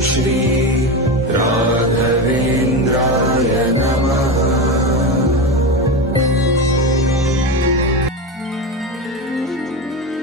श्री राघवेन्द्राय नमः।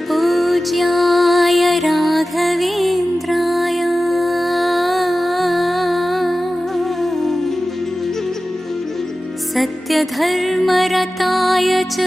पूज्याय राघवेन्द्राय सत्यधर्मरताय च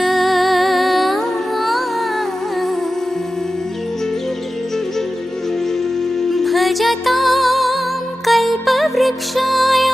भजतां कल्पवृक्षाय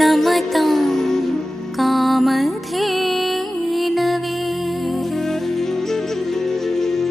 नमतां कामधेनवे।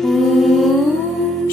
ॐ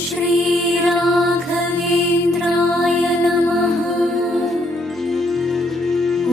श्री राघवेन्द्राय नमः।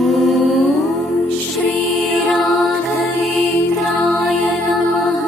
ॐ श्री राघवेन्द्राय नमः।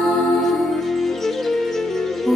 ॐ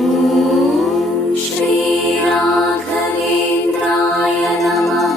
श्री राघवेन्द्राय नमः।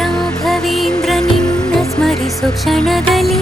ರಾಘವೇಂದ್ರ ನಿನ್ನ ಸ್ಮರಿಸೋ ಕ್ಷಣದಲ್ಲಿ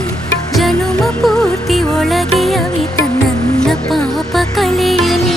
ಜನುಮ ಪೂರ್ತಿ ಒಳಗೆ ಅವಿತ ನನ್ನ ಪಾಪ ಕಳೆಯಲಿ.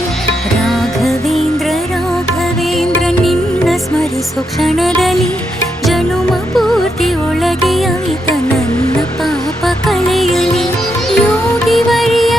ರಾಘವೇಂದ್ರ ನಿನ್ನ ಸ್ಮರಿಸೋ ಕ್ಷಣದಲ್ಲಿ ಜನುಮ ಪೂರ್ತಿ ಒಳಗೆ ಅವಿತ ನನ್ನ ಪಾಪ ಕಳೆಯಲಿ. ಯೋಗಿವರ್ಯ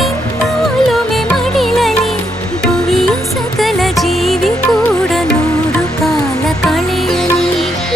ನಿನ್ನ ಒಲುಮೆ ಮಡಿಲಲಿ. ಭುವಿಯ ಸಕಲ ಜೀವಿ ಕೂಡ ನೂರು ಕಾಲ ಕಳೆಯಲಿ.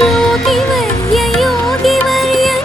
ಯೋಗಿವರ್ಯ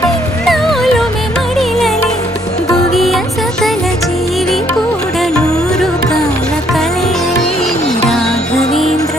ನಿನ್ನ ಒಲುಮೆ ಮಡಿಲಲಿ. ಭುವಿಯ ಸಕಲ ಜೀವಿ ಕೂಡ ನೂರು ಕಾಲ ಕಳೆಯಲಿ. ರಾಘವೇಂದ್ರ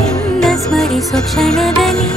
ನಿನ್ನ ಸ್ಮರಿಸೋ ಕ್ಷಣದಲ್ಲಿ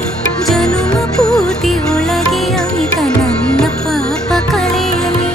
ಜನುಮ ಪೂರ್ತಿ ಒಳಗೆ ಅವಿತ ನನ್ನ ಪಾಪ ಕಳೆಯಲಿ.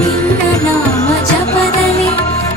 ನಿನ್ನ ನಾಮ ಜಪದಲ್ಲಿ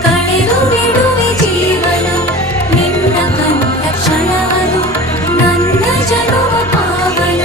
ಕಳೆದು ಬಿಡುವೆ ಜೀವನ. ನಿನ್ನ ಕಂಡ ಕ್ಷಣವದು ನನ್ನ ಜನುಮ ಪಾವನ.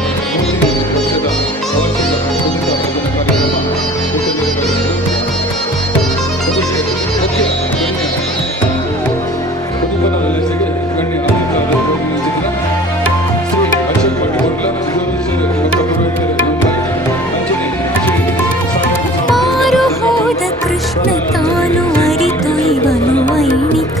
ಪಾರು ಹೋದ ಕೃಷ್ಣ ತಾನು ಅರಿತು ಇವನು ವೈಣಿಕ.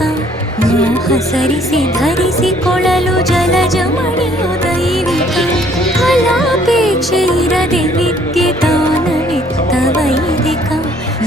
ಮೋಹ ಸರಿಸಿ ಧರಿಸಿಕೊಳ್ಳಲು ಜಲಜ ಮಣಿಯು ದೈವಿಕ. ಫಲಾಪೇಕ್ಷೆ ಇರದೆ ವಿದ್ಯೆ ದಾನವಿತ್ತ ವೈದಿಕ.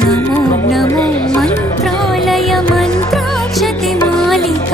ನಮೋ ನಮೋ ಮಂತ್ರಾಲಯ ಮಂತ್ರಾಕ್ಷತೆ ಮಾಲಿಕ.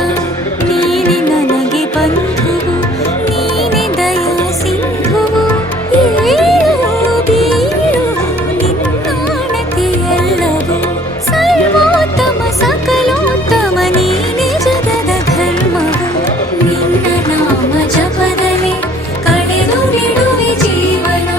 ನೀನೆ ನನಗೆ ಬಂಧುವು, ನೀನೆ ದಯಾ ಸಿಂಧುವು. ಏಳು ಬೀಳು ನಿನ್ನಾಣತೆ ಎಲ್ಲವೂ. ಸರ್ವೋತ್ತಮ ಸಕಲೋತ್ತಮ ನೀನೆ ಜಗದ ಧರ್ಮವು. ನಿನ್ನ ನಾಮ ಜಪದಲ್ಲಿ ಕಳೆದು ಬಿಡುವೆ ಜೀವನ.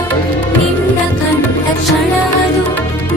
ನಿನ್ನ ಕಂಡ ಕ್ಷಣವದು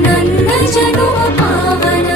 ನನ್ನ ಜನುಮ ಪಾವನ.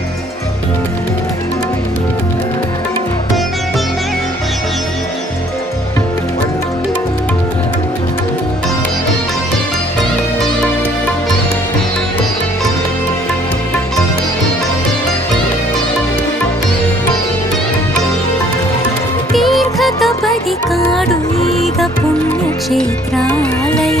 ತೀರ್ಥತಪದಿ ಕಾಡು ಈಗ ಪುಣ್ಯಕ್ಷೇತ್ರಾಲಯ.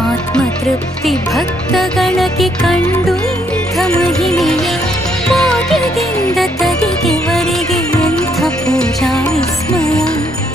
ಆತ್ಮತೃಪ್ತಿ ಭಕ್ತಗಣಕ್ಕೆ ಕಂಡು ಇಂಥ ಮಹಿಮೆಯ. ಪಾದ್ಯದಿಂದ ತದಿಗೆವರೆಗೆ ಎಂಥ ಪೂಜಾ ವಿಸ್ಮಯ.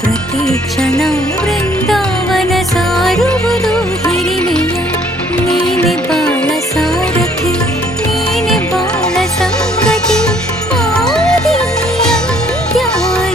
ಪ್ರತಿ ಕ್ಷಣ ವೃಂದಾವನ ಸಾರುವುದು ಹಿರಿಮೆಯ. ನೀನೆ ಬಾಳ ಸಾರಥಿ, ನೀನೆ ಬಾಳ ಸಂಗತಿ. ಆದಿ ಅಂತ್ಯ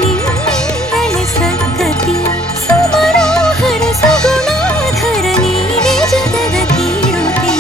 ನಿನ್ನಿಂದಲೇ ಸದ್ಗತಿ. ಸುಮನೋಹರ ಸುಗುಣಾಧರ ನೀನೆ ಜಗದ ಕೀರುತಿ.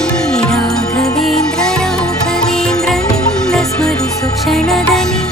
ರಾಘವೇಂದ್ರ ನಿನ್ನ ಸ್ಮರಿಸೋ ಕ್ಷಣದಲ್ಲಿ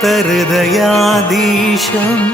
भक्तहृदयाधीशम्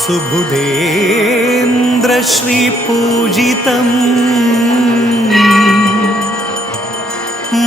सुबुधेन्द्रश्रीपूजितम्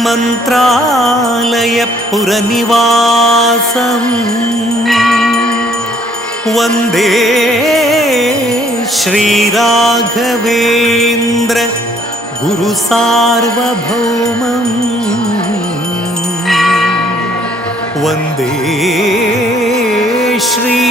मन्त्रालयपुरनिवासम् वन्दे श्रीराघवेन्द्र गुरुसार्वभौमम् वन्दे श्री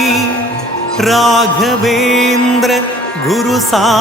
राघवेन्द्र गुरुसार्वभौमम्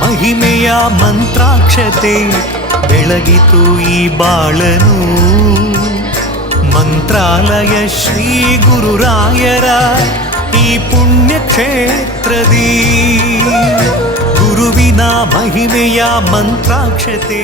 ಮಹಿಮೆಯ ಮಂತ್ರಾಕ್ಷತೆ ಬೆಳಗಿತು ಈ ಬಾಳನು ಮಂತ್ರಾಲಯ ಶ್ರೀ ಗುರುರಾಯರ ಈ ಪುಣ್ಯ ಕ್ಷೇತ್ರದಿ ಗುರುವಿನ ಮಹಿಮೆಯ ಮಂತ್ರಾಕ್ಷತೆ.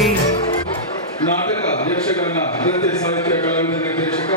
ನಾಟಕ ಯಕ್ಷಗಾನ ನೃತ್ಯ ಸಾಹಿತ್ಯ ಕಲಾವಿದ ನಿರ್ದೇಶಕ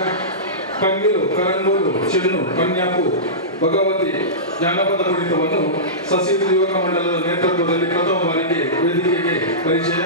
ಕಂಗಿಲು ಕರಂಗೋಲು ಚೆನ್ನು ಕನ್ಯಾಪು ಭಗವತಿ ಜಾನಪದ ಕುಣಿತವನ್ನು ಸಸಿಯುತ ಯುವಕ ಮಂಡಲದ ನೇತೃತ್ವದಲ್ಲಿ ಪ್ರಥಮ ಬಾರಿಗೆ ವೇದಿಕೆಗೆ ಪರಿಚಯ.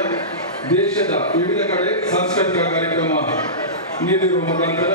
ದೇಶದ ವಿವಿಧ ಕಡೆ ಸಾಂಸ್ಕೃತಿಕ ಕಾರ್ಯಕ್ರಮ ನೀಡಿರುವ ಮುಖಾಂತರ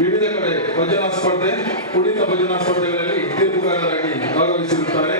ವಿವಿಧ ಕಡೆ ಭಜನಾ ಸ್ಪರ್ಧೆ, ಕುಣಿತ ಭಜನಾ ಸ್ಪರ್ಧೆಗಳಲ್ಲಿ ತೀರ್ಪುಗಾರರಾಗಿ ಭಾಗವಹಿಸಿರುತ್ತಾರೆ.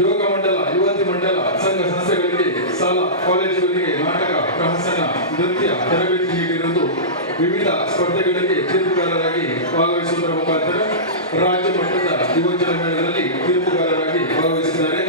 ಯುವಕ ಮಂಡಲ, ಯುವತಿ ಮಂಡಲ, ಸಂಘ ಸಂಸ್ಥೆಗಳಿಗೆ, ಶಾಲಾ ಕಾಲೇಜುಗಳಿಗೆ ನಾಟಕ, ಪ್ರಹಸನ, ನೃತ್ಯ ತರಬೇತಿ ನೀಡಿರುವುದು. ವಿವಿಧ ಸ್ಪರ್ಧೆಗಳಿಗೆ ತೀರ್ಪುಗಾರರಾಗಿ ಭಾಗವಹಿಸುವುದರ ಮುಖಾಂತರ ರಾಜ್ಯ ಮಟ್ಟದ ಯುವಜನ ಮೇಳದಲ್ಲಿ ತೀರ್ಪುಗಾರರಾಗಿ ಭಾಗವಹಿಸಿದ್ದಾರೆ.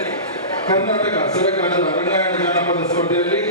ಕರ್ನಾಟಕ ಸರ್ಕಾರದ ರಂಗಾಯಣ ಜಾನಪದ ಸ್ಪರ್ಧೆಯಲ್ಲಿ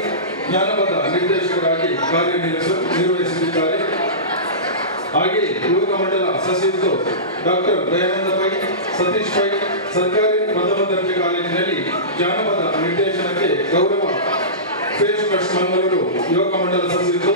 ಜಾನಪದ ನಿರ್ದೇಶಕರಾಗಿ ಕಾರ್ಯನಿರ್ವಹಿಸುತ್ತಿದ್ದಾರೆ. ಹಾಗೆ ಯುವಕ ಮಂಡಲ ಸಸಿಯುತ ಡಾಕ್ಟರ್ ದಯಾನಂದ ಪೈ, ಸತೀಶ್ ಪೈ ಸರ್ಕಾರಿ ಪ್ರಥಮ ದರ್ಜೆ ಕಾಲೇಜಿನಲ್ಲಿ ಜಾನಪದ ನಿರ್ದೇಶನಕ್ಕೆ ಗೌರವ ಫೇಸ್ ಕಟ್ಸ್ ಮಂಗಳೂರು ಯುವಕ ಮಂಡಲ ಸಸಿಯುತ,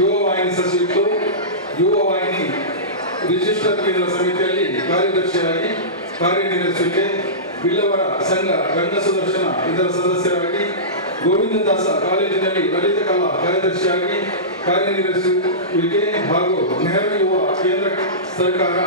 ಯುವ ವಾಹಿನಿ ಸಸಿಯುತ, ಯುವ ವಾಹಿನಿ ರಿಜಿಸ್ಟರ್ ಕೇಂದ್ರ ಸಮಿತಿಯಲ್ಲಿ ಕಾರ್ಯದರ್ಶಿಯಾಗಿ ಕಾರ್ಯನಿರ್ವಹಿಸುವಿಕೆ. ಬಿಲ್ಲವರ ಸಂಘ ರಂಗ ಸುದರ್ಶನ ಇದರ ಸದಸ್ಯರಾಗಿ, ಗೋವಿಂದದಾಸ ಕಾಲೇಜಿನಲ್ಲಿ ಲಲಿತ ಕಲಾ ಕಾರ್ಯದರ್ಶಿಯಾಗಿ ಕಾರ್ಯನಿರ್ವಹಿಸುವಿಕೆ ಹಾಗೂ ನೆಹರು ಯುವ ಕೇಂದ್ರ ಸರ್ಕಾರ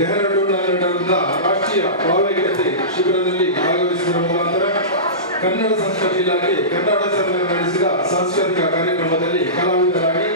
ಡೆಹ್ರಾಡೂನ್‌ನಲ್ಲಿರುವ ರಾಷ್ಟ್ರೀಯ ಭಾವೈಕ್ಯತೆ ಶಿಬಿರದಲ್ಲಿ ಭಾಗವಹಿಸುವುದರ ಮುಖಾಂತರ ಕನ್ನಡ ಸಂಸ್ಕೃತಿ ಇಲಾಖೆ ಕರ್ನಾಟಕ ಸರ್ಕಾರ ನಡೆಸಿದ ಸಾಂಸ್ಕೃತಿಕ ಕಾರ್ಯಕ್ರಮದಲ್ಲಿ ಕಲಾವಿದರಾಗಿ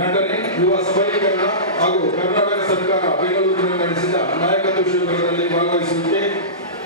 ನಟನೆ, ಯುವ ಸಬಲೀಕರಣ ಹಾಗೂ ಕರ್ನಾಟಕ ಸರ್ಕಾರ ಬೆಂಗಳೂರಿನಲ್ಲಿ ನಡೆಸಿದ ನಾಯಕತ್ವ ಶಿಬಿರದಲ್ಲಿ ಭಾಗವಹಿಸುವಿಕೆ.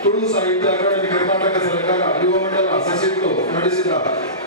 ತುಳು ಸಾಹಿತ್ಯ ಅಕಾಡೆಮಿ ಕರ್ನಾಟಕ ಸರ್ಕಾರ ಯುವ ಮಂಡಲ ಸಸಿಯುತ ನಡೆಸಿದ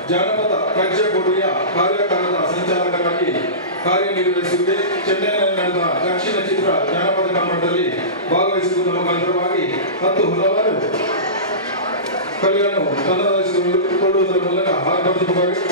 ಜಾನಪದ ಕಾರ್ಯಕೋಟೆಯ ಕಾರ್ಯಕಾಲದ ಸಂಚಾಲಕರಾಗಿ ಕಾರ್ಯನಿರ್ವಹಿಸುವಿಕೆ. ಚೆನ್ನೈನಲ್ಲಿ ನಡೆದ ದಕ್ಷಿಣ ಚಿತ್ರ ಜಾನಪದ ಕಮ್ಮಟದಲ್ಲಿ ಭಾಗವಹಿಸುವುದರ ಮುಖಾಂತರವಾಗಿ 10 ಹಲವಾರು ಕಲೆಯನ್ನು ತನ್ನದಾಗಿಸಿಕೊಳ್ಳುವುದರ ಮೂಲಕ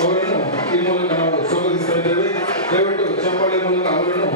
ಅವರನ್ನು ಈ ಮೂಲಕ ನಾವು ಸ್ವಾಗತಿಸ್ತಾ ಇದ್ದೇವೆ. ದಯವಿಟ್ಟು ಚಪ್ಪಾಳೆ ಮೂಲಕ ಅವರನ್ನು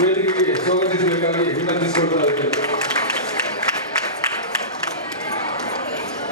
ವೇದಿಕೆಗೆ ಸ್ವಾಗತಿಸಬೇಕಾಗಿ ವಿನಂತಿಸಿಕೊಳ್ತಾ ಇದ್ದೇವೆ.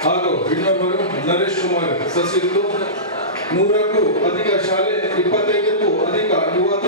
ಹಾಗೂ ಇನ್ನೊಬ್ಬರು ನರೇಶ್ ಕುಮಾರ್ ಸಸಿಯುತ, 100ಕ್ಕೂ ಅಧಿಕ ಶಾಲೆ, 25ಕ್ಕೂ ಅಧಿಕ ಯುವಕ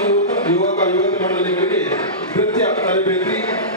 ಯುವತಿ ಮಂಡಳಿಗಳಿಗೆ ನೃತ್ಯ ತರಬೇತಿ,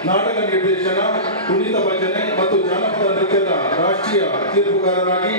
ನಾಟಕ ನಿರ್ದೇಶನ, ಕುಣಿತ ಭಜನೆ ಮತ್ತು ಜಾನಪದ ನೃತ್ಯದ ರಾಷ್ಟ್ರೀಯ ತೀರ್ಪುಗಾರರಾಗಿ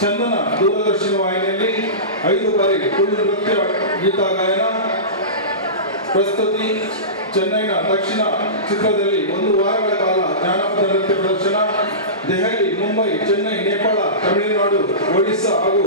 ಚಂದನ ದೂರದರ್ಶನ ವಾಹಿನಿಯಲ್ಲಿ 5 ಬಾರಿ ತುಳು ನೃತ್ಯ ಗೀತ ಗಾಯನ ಪ್ರಸ್ತುತಿ, ಚೆನ್ನೈನ ದಕ್ಷಿಣ ಚಿತ್ರದಲ್ಲಿ 1 ವಾರಗಳ ಕಾಲ ಜಾನಪದ ನೃತ್ಯ ಪ್ರದರ್ಶನ, ದೆಹಲಿ, ಮುಂಬೈ, ಚೆನ್ನೈ, ನೇಪಾಳ, ತಮಿಳುನಾಡು, ಒಡಿಶಾ ಹಾಗೂ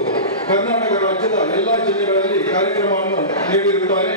ಕರ್ನಾಟಕ ರಾಜ್ಯದ ಎಲ್ಲಾ ಜಿಲ್ಲೆಗಳಲ್ಲಿ ಕಾರ್ಯಕ್ರಮವನ್ನು ನೀಡಿರುತ್ತಾರೆ.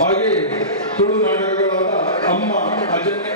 ಹಾಗೆ ತುಳು ನಾಟಕಗಳಾದ ಅಮ್ಮ ಅಜನ್ಯ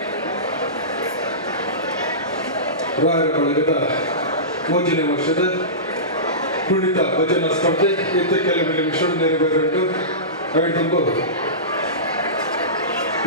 ರಾಯರ ಬಳಗದ 3ನೇ ವರ್ಷದ ಕುಣಿತ ಭಜನಾ ಸ್ಪರ್ಧೆ ಕೆಲವು ನಿಮಿಷ ನೆರವೇರುಂಟು. ತುಂಬ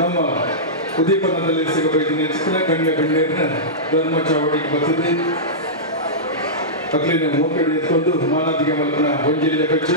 ನಮ್ಮ ಉದೀಪನದಲ್ಲಿ ಸಿಗಬೇಕು ನೆಚ್ಚಿನ ಗಣ್ಯ ಗಣ್ಯರನ್ನ ಧರ್ಮ ಚಾವಡಿಗೆ ಬರ್ತದೆ. ಅಗ್ಲಿನ ಮೂಕಡಿ ಎತ್ಕೊಂಡು ಮಾನದಿಗೆ ಮಲ್ಪನ ಹೊಂಜಿಲಿಯ ಕಚ್ಚ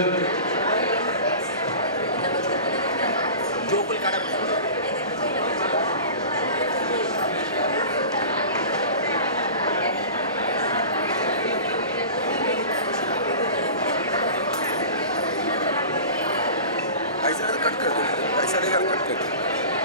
कट कर दो, ऐसा रहेगा कट कर दो,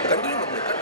कंटिन्यू मत कट।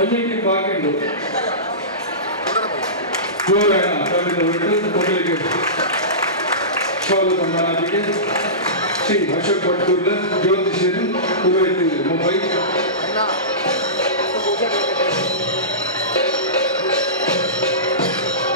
ಒಂದಕ್ಕೆ ಬಾಗಿಲು ಜೋರಾಯಣ ಕವಿದ ಮೊದಲಿಗೆ ಸ್ವಾಗತ ಮಹಾರಾಜಿಗೆ ಶ್ರೀ ಅಶೋಕ್ ಭಟ್ಕೂರ್ಲ ಜ್ಯೋತಿಷರು ಕುವೈತ್ ಮುಂಬೈ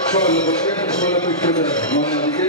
ಸ್ವಾಗತ ಸೋಲಪುಷ್ಪದ ಮಹಾರಾಜಿಗೆ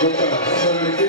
ಗೊತ್ತ ಸ್ಮರಣೆಗೆ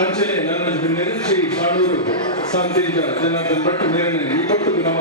ಅಂಚನೆ ನನ್ನ ಭಿನ್ನರು ಶ್ರೀ ಶಾಣೂರು ಶಾಂತೇಜ ಜನಾರ್ದನ್ ಭಟ್ ಮೇರನೆ ಇವತ್ತು ನಮ್ಮ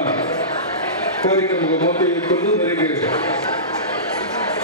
ಕಾರ್ಯಕ್ರಮಕ್ಕೆ ಮೋಕೆ ಇಟ್ಕೊಂಡು ಮೇರೆಗೆ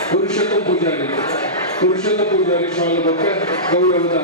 ಪುರುಷೋತ್ತಮ ಪೂಜಾರಿ ಶಾಲೆ ಬಗ್ಗೆ ಗೌರವದ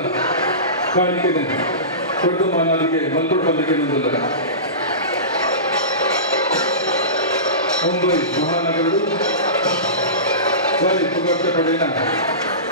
ಕಾಣಿಕೆ ಕೊಟ್ಟು ಮಾನಾದಿಗೆ ಮಲ್ಪಟ್ಟು ಬಂದಕ್ಕೆ ನಂದಲ್ಲ ಮುಂಬೈ ಮಹಾನಗರಡು ಬಾರಿ ಪುಗರ್ತ ಪಡೆಯ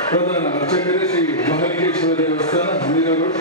ಪ್ರಧಾನ ಅರ್ಚಕರೇ ಶ್ರೀ ಮಹಾಲಿಂಗೇಶ್ವರ ದೇವಸ್ಥಾನ ನೀರರೋಡ್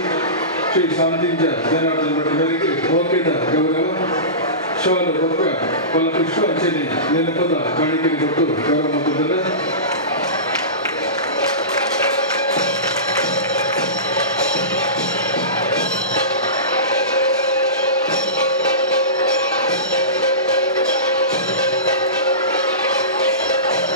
ಶ್ರೀ ಶಾಂತಿಂಜ ಜನಾರ್ದನ್ ಭಟ್ ಮೇರೆಗೆ ಮೋಕೆದ ಗೌರವ ಶಾಲ ಬೊಕ್ಕ ಫಲಪುಷ್ಪ ಅಂಚನೆ ನೆನಪದ ಕಾಣಿಕೆ ಕೊಟ್ಟು ಗೌರವ ಮತ್ತದಲ್ಲ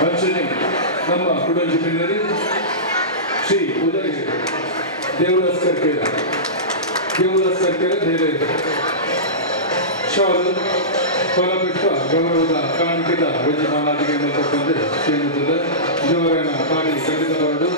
ಅಂಚನೆ ನಮ್ಮ ಕುಡಂಜಿ ಪಿನ್ನರಿ ಶ್ರೀ ಉದಯ ದೇವದಾಸ್ ಕರ್ಕೇರ ಧೈರ್ಯ ಶಾಲು ಫಲಪುಷ್ಪ ಗೌರವದ ಕಾಣಿಕೆದ ಯಜಮಾನಾದಿಗೆ ಮತ್ತೊಂದು ಸೇರುತ್ತದೆ ಜೋರನ ಕಾಡಿ ಖಂಡಿತಬಾರದು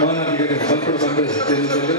ಮಾನವಿಗೆ ಸ್ವಲ್ಪ ಬಂದು ತಿಳಿದರೆ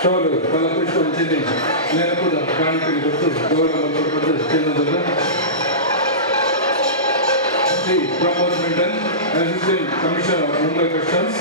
ಶಾಲು ಫಲಪುಷ್ಪ ಅಂಚನೆ ನೆನಪದ ಕಾಣಿಕೆ ಗೊತ್ತು ಗೌರವ ಕೊಟ್ಟು ತಿಳಿದರೆ Sri Pramod Mendan, Assistant Commissioner of Mumbai Customs.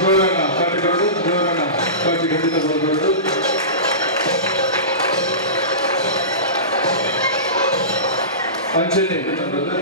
Jorana Katikadu, Jorana Katikadu. Anjali, brother.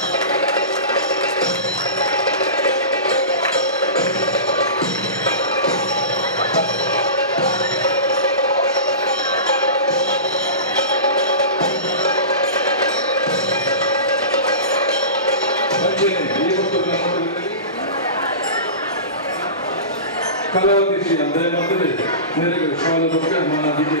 Kalavati Shri ಅಂದಾಯ ಮಾಡ್ತದೆ ಮೇರೆಗೆ ಶಾಲ ಬಗ್ಗೆ ಮಾನಾದಿಗೆ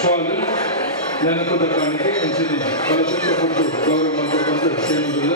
ಶಾಲ್ ನೆನಪದ ಕಾಣಿಕೆ ಅಂಚಿನಿ ಫಲಪುಷ್ಪ ಕೊಟ್ಟು ಗೌರವ ಮಾಡ್ಕೊಂಡು ಬಂದು ಸೇರುವುದಿಲ್ಲ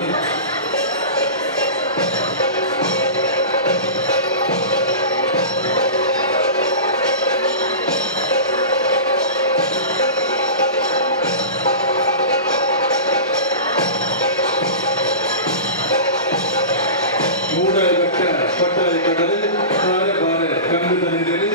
ಮೂಡಗಟ್ಟ ಪಟ್ಟಾರಿ ಕಡಲೆ ತಾರೆ ಬಾರೆ ಕನ್ನಡದ ನೆಲೆಯಲ್ಲಿ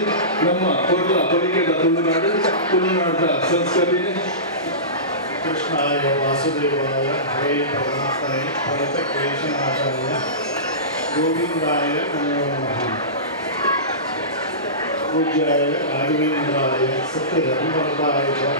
ನಮ್ಮ ಕೊರ್ಲ ಬಳಿಕೆದ ತುಳುನಾಡದ ಸಂಸ್ಕೃತಿ ಕೃಷ್ಣಾಯ ವಾಸುದೇವಾಯ ಹರೇ ಪರಮಾತ್ಮನೆ ಭರತ ಕೇಶನಾಚಾರ್ಯ ಗೋವಿಂದಾಯ ನಮೋ ನಮಃ. ಪೂಜ್ಯಾಯ ರಾಘವೇಂದ್ರಾಯ ಸತ್ಯಧರ್ಮವರ್ತಾಯ ಚ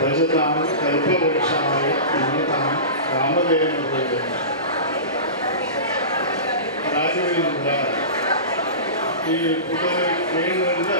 ಭಜತಾಂ ಕಲ್ಪವೃಕ್ಷಾಯ ನಮತಾಂ ರಾಮದೇವನಿಗೆ. ರಾಘವೇಂದ್ರ ಈ ಪುಟದ ಕೇಂದ್ರದಿಂದ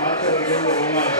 ಮಾತಾಡೋದು ರೋಮಾಂಚ.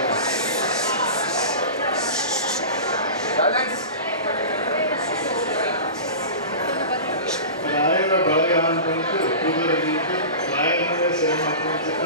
ರಾಯರ ಬಳಗ ಅಂತಂತೂ ಕುದುರೆಗಿಂತು ರಾಯರನ್ನೇ ಸೇವೆ ಮಾಡ್ಕೊಂತ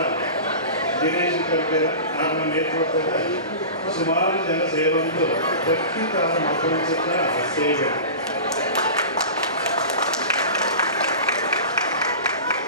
ದಿನೇಶ್ ಕರ್ಕರ ನಮ್ಮ ನೇತೃತ್ವದ ಸುಮಾರು ಜನ ಸೇರೊಂದು ಭಕ್ತಿಕಾರ ಮಾಡ್ಕೊಂತ ಸೇವೆ.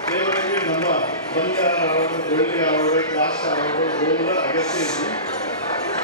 ದೇವರಿಗೆ ನಮ್ಮ ಬಂಗಾರ ಆಗೋದು, ಬೆಳ್ಳಿ ಆಗೋದು, ಕಾಸು ಆಗೋದು, ಗೋಲ ಅಗತ್ಯ ಇದೆ.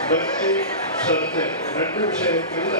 ಭಕ್ತಿ ಶ್ರದ್ಧೆ ಎರಡು ವಿಷಯಕ್ಕೆಲ್ಲ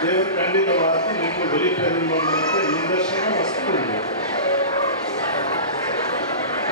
ದೇವರು ಖಂಡಿತವಾಗಿ ನಿಮಗೆ ಒಲಿಪೆನ್ನುವಂಥ ನಿದರ್ಶನ ವಸ್ತು ಇದೆ.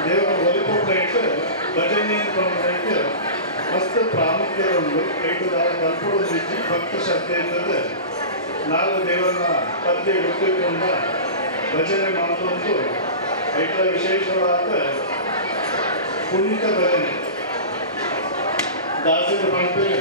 ದೇವರ ಒಲಿಪಟ್ಟು ಭಜನೆ ಅಂತ ಮಸ್ತ್ ಪ್ರಾಮುಖ್ಯದ ಒಂದು ಕೈಟುದಾರ ಕಲ್ಪಡೋದು ಭಕ್ತ ಶ್ರದ್ಧೆ ಇಲ್ಲದೆ ನಾವು ದೇವರನ್ನ ಪದ್ಯ ಹುಟ್ಟಿಕೊಂಡ ಭಜನೆ ಮಾಡೋದು ಐಟ ವಿಶೇಷವಾದ ಪುನೀತ ಭಜನೆ. ದಾಸರ ಮಾಡ್ತೇವೆ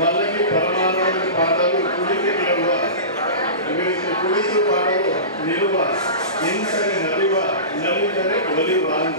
ಮಲಗಿ ಪರಮಾನಂದ ಪಾಡಲು ಕುಳಿತು ಕೇಳುವ, ಕುಳಿತು ಪಾಡಲು ನಿಲ್ಲುವ, ನಿಂತರೆ ನಲಿವ, ನಲಿದರೆ ಒಲಿವ ಅಂದ.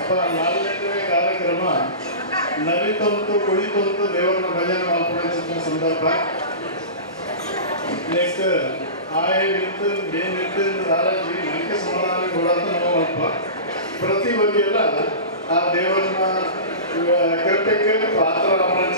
ಅಪ್ಪ 4ನೇ ಕಾರ್ಯಕ್ರಮ ನಲಿತಂತು ಕುಳಿತಂತು ದೇವರನ್ನ ಭಜನೆ ಮಾಡ್ಕೊಳ್ಳೋ ಸಂದರ್ಭ. ನೆಕ್ಸ್ಟ್ ಆಯವಿತ್ತು ಬೇನಿತ್ತು ರಾರಾಜಿ ನನಗೆ ಸಮಾಧಾನ ಕೊಡೋದು ನೋವಪ್ಪ. ಪ್ರತಿ ಬಗೆಯಲ್ಲ ಆ ದೇವರನ್ನ ಕೃಪೆಗೆ ಪಾತ್ರರಾಮನ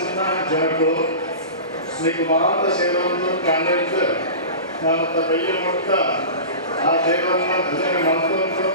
ಜನಗಳು ನೀವು ಮಾತ್ರ ಸೇರೋದು ಕಾಣಿದ್ದು ನಾನು ಬೈಯ ಮಾಡ್ತಾ ಆ ದೇವರನ್ನ ಭಜನೆ ಮಾಡ್ಕೊಂಡು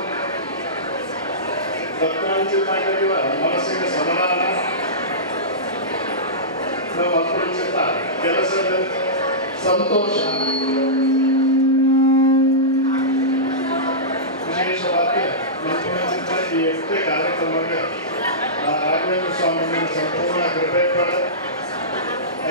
ಭಕ್ತಾಂಚಿರುವ ಮನಸ್ಸಿನ ಸಮಾಧಾನ ನಾವು ಅರ್ಪಣಿಸಿದ ಕೆಲಸದ ಸಂತೋಷ ವಿಶೇಷವಾಗಿ ಅರ್ಪಣಿಸಿದ ಈ ಎಷ್ಟೇ ಕಾರ್ಯಕ್ರಮಕ್ಕೆ ರಾಘವೇಂದ್ರ ಸ್ವಾಮಿ ಸಂಪೂರ್ಣ ಕೃಪೆ ಪಡ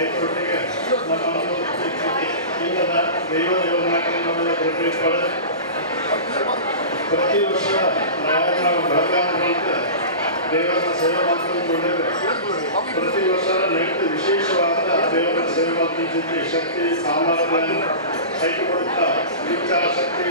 ಐದೊಟ್ಟಿಗೆ ನಮ್ಮ ಇಲ್ಲದ ದೇವನಾಗರನ್ನೆಲ್ಲ ಕೃಪೆ ಪಡ ಪ್ರತಿ ವರ್ಷ ನಾವು ಬೆಳಗಾವಿಗಳಂತ ದೇವರನ್ನ ಸೇವೆ ಮಾಡ್ಕೊಂಡ್ಕೊಂಡೇವೆ. ಪ್ರತಿ ವರ್ಷ ನೆಟ್ಟು ವಿಶೇಷವಾದ ದೇವರ ಸೇವೆ ಮಾಡ್ತಿದ್ದ ಶಕ್ತಿ ಸಾಮರ್ಥ್ಯ ಐದು ಕೊಡುತ್ತಾ ವಿಚಾರಶಕ್ತಿ,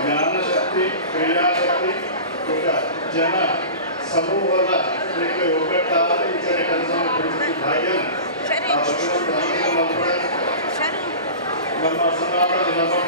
ಜ್ಞಾನಶಕ್ತಿ, ಕ್ರಿಯಾಶಕ್ತಿ, ಜನ ಸಮೂಹದ ಒಗ್ಗಟ್ಟಾದ ಈ ಕಡೆ ಕೆಲಸವನ್ನು ಕೊಡಿಸಿ ಭಾಗ್ಯ ಆ ಭಗವಂತ ನಮ್ಮ ಸನಾತನ ಧರ್ಮ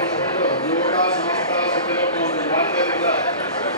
ಯೋಗ ಸಂಸ್ಥಾ ಸತ್ಯವನ್ನು ಮಾಧ್ಯಮದ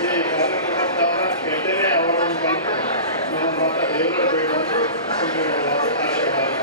ಈ ಕಾರ್ಯಕ್ರಮದ ಕೆಟ್ಟನೇ ಅವರನ್ನು ಕಂಡು ನಮ್ಮ ಮಾತ ದೇವರ ಬೇಡುವಂತೆ ಆಶೀರ್ವಾದ.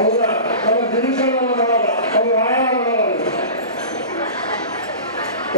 ಹೌದಾ ನಮ್ಮ ದಿನಗಳನ್ನು ಮಾಡಲ್ಲ, ಅವರು ರಾಯಣ ಮಾಡಲ್ಲ.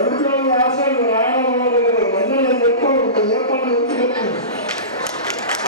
ಎಲ್ರೂ ಆಸೆ ರಾಯಣ ಮಾಡೋದು ಮನೆಯಲ್ಲಿ ಎತ್ಕೊಂಡು ಏರ್ಪಾಡು ಎತ್ತಿ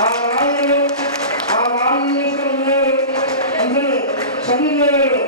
ಆ ರಾಯರು ಆ ರಾಮೇಶ್ವರ ಅಂದರೆ ಶನಿದೇವರು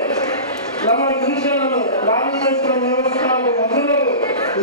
ನಮ್ಮ ದಿನಗಳನ್ನು ರಾಮೇಶ್ವರ ದೇವಸ್ಥಾನ ಮೊದಲು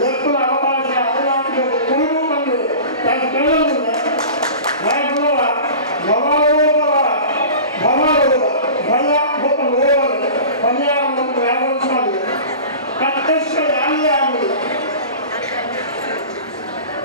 ಎತ್ತುವ ಅವಕಾಶ ಅವಕಾಶ ಕುಳಿತುಕೊಂಡು ನಾನು ಕೇಳೋದಿಲ್ಲ. ನಾಯಕರು ಭಯ ಮತ್ತು ಹೋಗೋದು ಭಯ ಮತ್ತು ವ್ಯಾಪಾರ ಕಟ್ಟಷ್ಟು ಯಾರೇ ಆಗುವುದು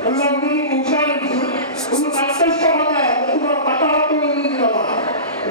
ಎಲ್ಲ ಹುಡುಗಿ ಹುಷಾರಿಸಿ ಒಂದು ಕಟ್ಟಷ್ಟು ಮತ ಹಾಕುವುದಿಲ್ಲ.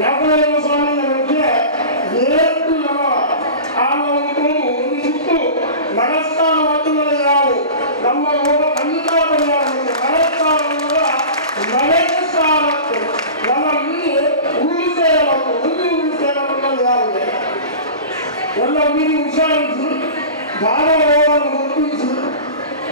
ರಾಘವೇಂದ್ರ ಸ್ವಾಮಿಯ ಬಗ್ಗೆ ಎಷ್ಟು ಒಂದು ಸುತ್ತು ಮನಸ್ಥಾನ ಮಾತುಗಳು ಯಾವುವು ನಮ್ಮ ಹೋಗ ಖಂಡಿತ ಮನಸ್ಥಾನ ಮನೆಯ ಸ್ಥಾನಕ್ಕೆ ನಮ್ಮ ಉಳಿ ಸೇರಬೇಕು. ಉಳಿ ಸೇರಬೇಕು ಯಾವುದೇ ಎಲ್ಲ ಹುಡುಗಿ ಹುಷಾರಿಸಿ ಧಾರವನ್ನು ಗುರುತಿಸಿ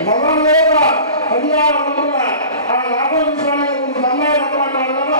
ಮಗನೋಗ ಹರಿಯಾಣ ಆ ರಾಘವೇಂದ್ರ ಸ್ವಾಮಿ ಒಂದು ಸಮಯ ಮಾಡಿದಾಗ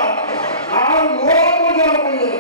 ಆ ನೋವು ಬಂದಿದೆ.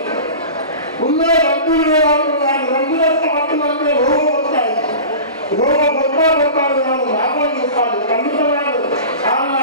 ಮುಂದೆ ರಂಗಿರಸ್ಥ ಮಕ್ಕಳಂತೆ ರೋಗ ಬರ್ತಾ ಇದೆ. ರೋಗ ಬರ್ತಾ ನಾವು ರಾಘವೇಂದ್ರ ಸ್ವಾಮಿ ಖಂಡಿತವಾಗಿ ಕಾರಣ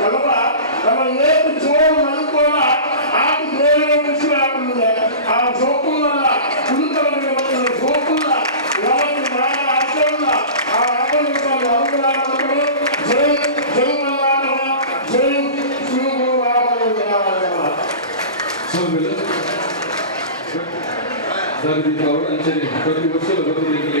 ಸಾರಥಿ ಅವರು ಅಂಚನೆ ಪ್ರತಿ ವರ್ಷದ ಬದಲಿಗೆ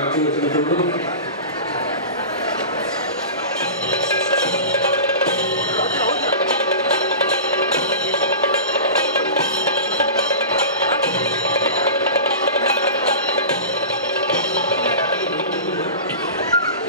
ಆಶೀರ್ವಚನಗೊಂಡು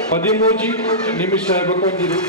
ಪದಿಮೂಜಿ ನಿಮಿಷ ಬಕ್ಕೊಂಡಿರು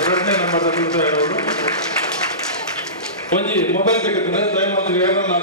ಎರಡನೇ ನಂಬರ್ ಹೇಳೋರು ಒಂಜಿ ಮೊಬೈಲ್ ತೆಗೆದ್ರೆ ದಯಮಾಡಿ ಯಾರನ್ನ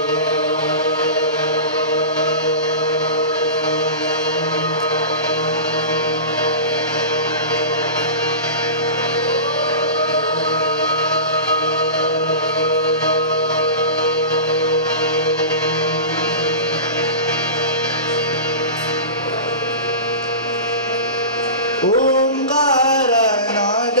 ಓಂಕಾರ ನಾದ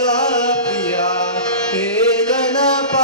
ಪ್ರಿಯ ಹೇ ಗಣಪ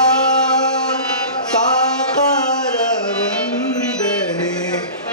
ಸಾಕಾರ ವಂದನೆ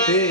ಹೇ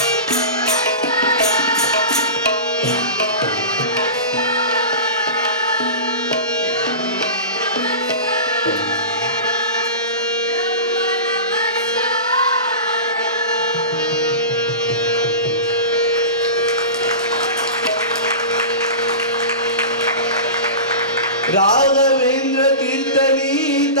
ರಾಘವೇಂದ್ರ ತೀರ್ಥನೀತ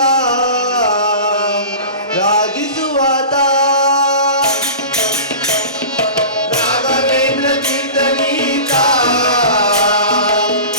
ರಾಜಿಸುವಾತ ರಾಘವೇಂದ್ರ ತೀರ್ಥನೀತ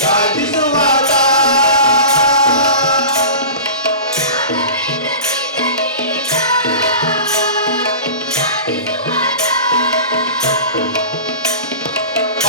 ರಾಜಿಸುವಾತ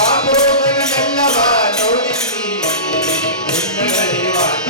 ಪಾಪೋಗಳೆಲ್ಲವ ನೋಡಿಸಿ ಪುಣ್ಯಗಳೆವಾತ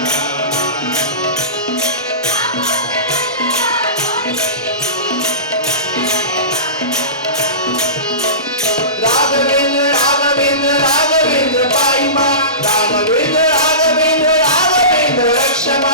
ರಾಘವೇಂದ್ರ ರಾಘವೇಂದ್ರ ರಾಘವೇಂದ್ರ ಪಾಯಿಮ ರಾಘವೇಂದ್ರ ರಾಘವೇಂದ್ರ ರಾಘವೇಂದ್ರ ರಕ್ಷಮ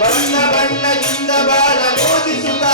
ಬಣ್ಣ ಬಣ್ಣದಿಂದ ಬಾಳ ಬೋಧಿಸುತ್ತ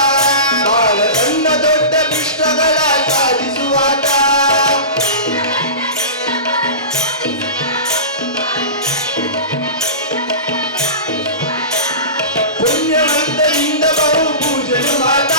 ಬಾಳ ಸಣ್ಣ ದೊಡ್ಡ ಪಿಷ್ಟಗಳ ಸಾಧಿಸುವಾತ ಪುಣ್ಯವಂತರಿಂದ ಬಹು ಪೂಜೆನು ಮಾತ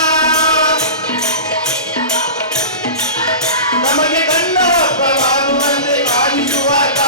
ನಮಗೆ ಕಣ್ಣ ಹಬ್ಬವಾಗುವಂತೆ ಕಾಣಿಸುವಾತ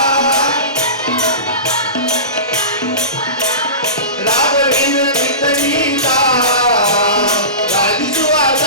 ರಾಘವೇಂದ್ರ ತೀರ್ಥನೀತ ರಾಜಿಸುವಾತ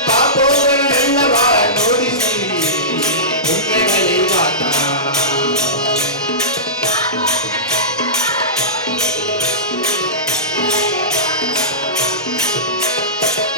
ಪಾಪೋಗಳೆಲ್ಲವ ನೋಡಿಸಿ ಪುಣ್ಯಗಳೆವಾತ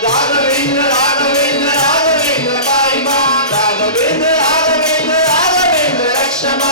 ರಾಘವೇಂದ್ರ ರಾಘವೇಂದ್ರ ರಾಘವೇಂದ್ರ ಪಾಯಿಮ ರಾಘವೇಂದ್ರ ರಾಘವೇಂದ್ರ ರಾಘವೇಂದ್ರ ರಕ್ಷಮ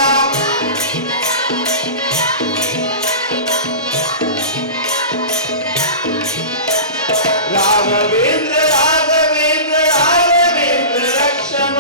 ರಾಘವೇಂದ್ರ ರಾಘವೇಂದ್ರ ರಾಘವೇಂದ್ರ ರಕ್ಷಮ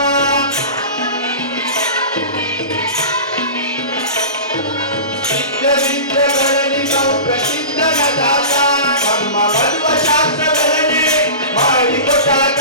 ಸಿದ್ಧವಿದ್ಯಗಳಲ್ಲಿ ಪ್ರಸಿದ್ಧನ ದಾಸ ನಮ್ಮ ಮಧ್ವ ಶಾಸ್ತ್ರಗಳನ್ನೇ ಮಾಡಿಕೊಟ್ಟಾಗ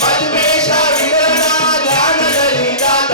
ಮಧುವೇಶ ವಿವರಣ ಧ್ಯಾನದಲ್ಲಿ ದಾತ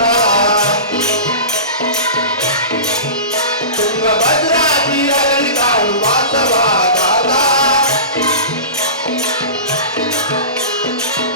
ತುಂಗಭದ್ರಾ ತೀರದಲ್ಲಿ ತಾನು ವಾಸವಾದಾಗ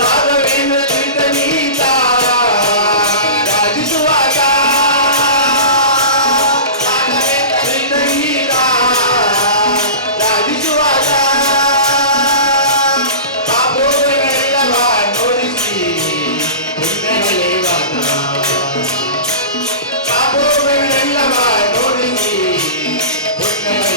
ರಾಘವೇಂದ್ರ ತೀರ್ಥನೀತ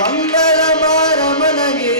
ಮಂಗಳ ಮಾರಮನಗೆ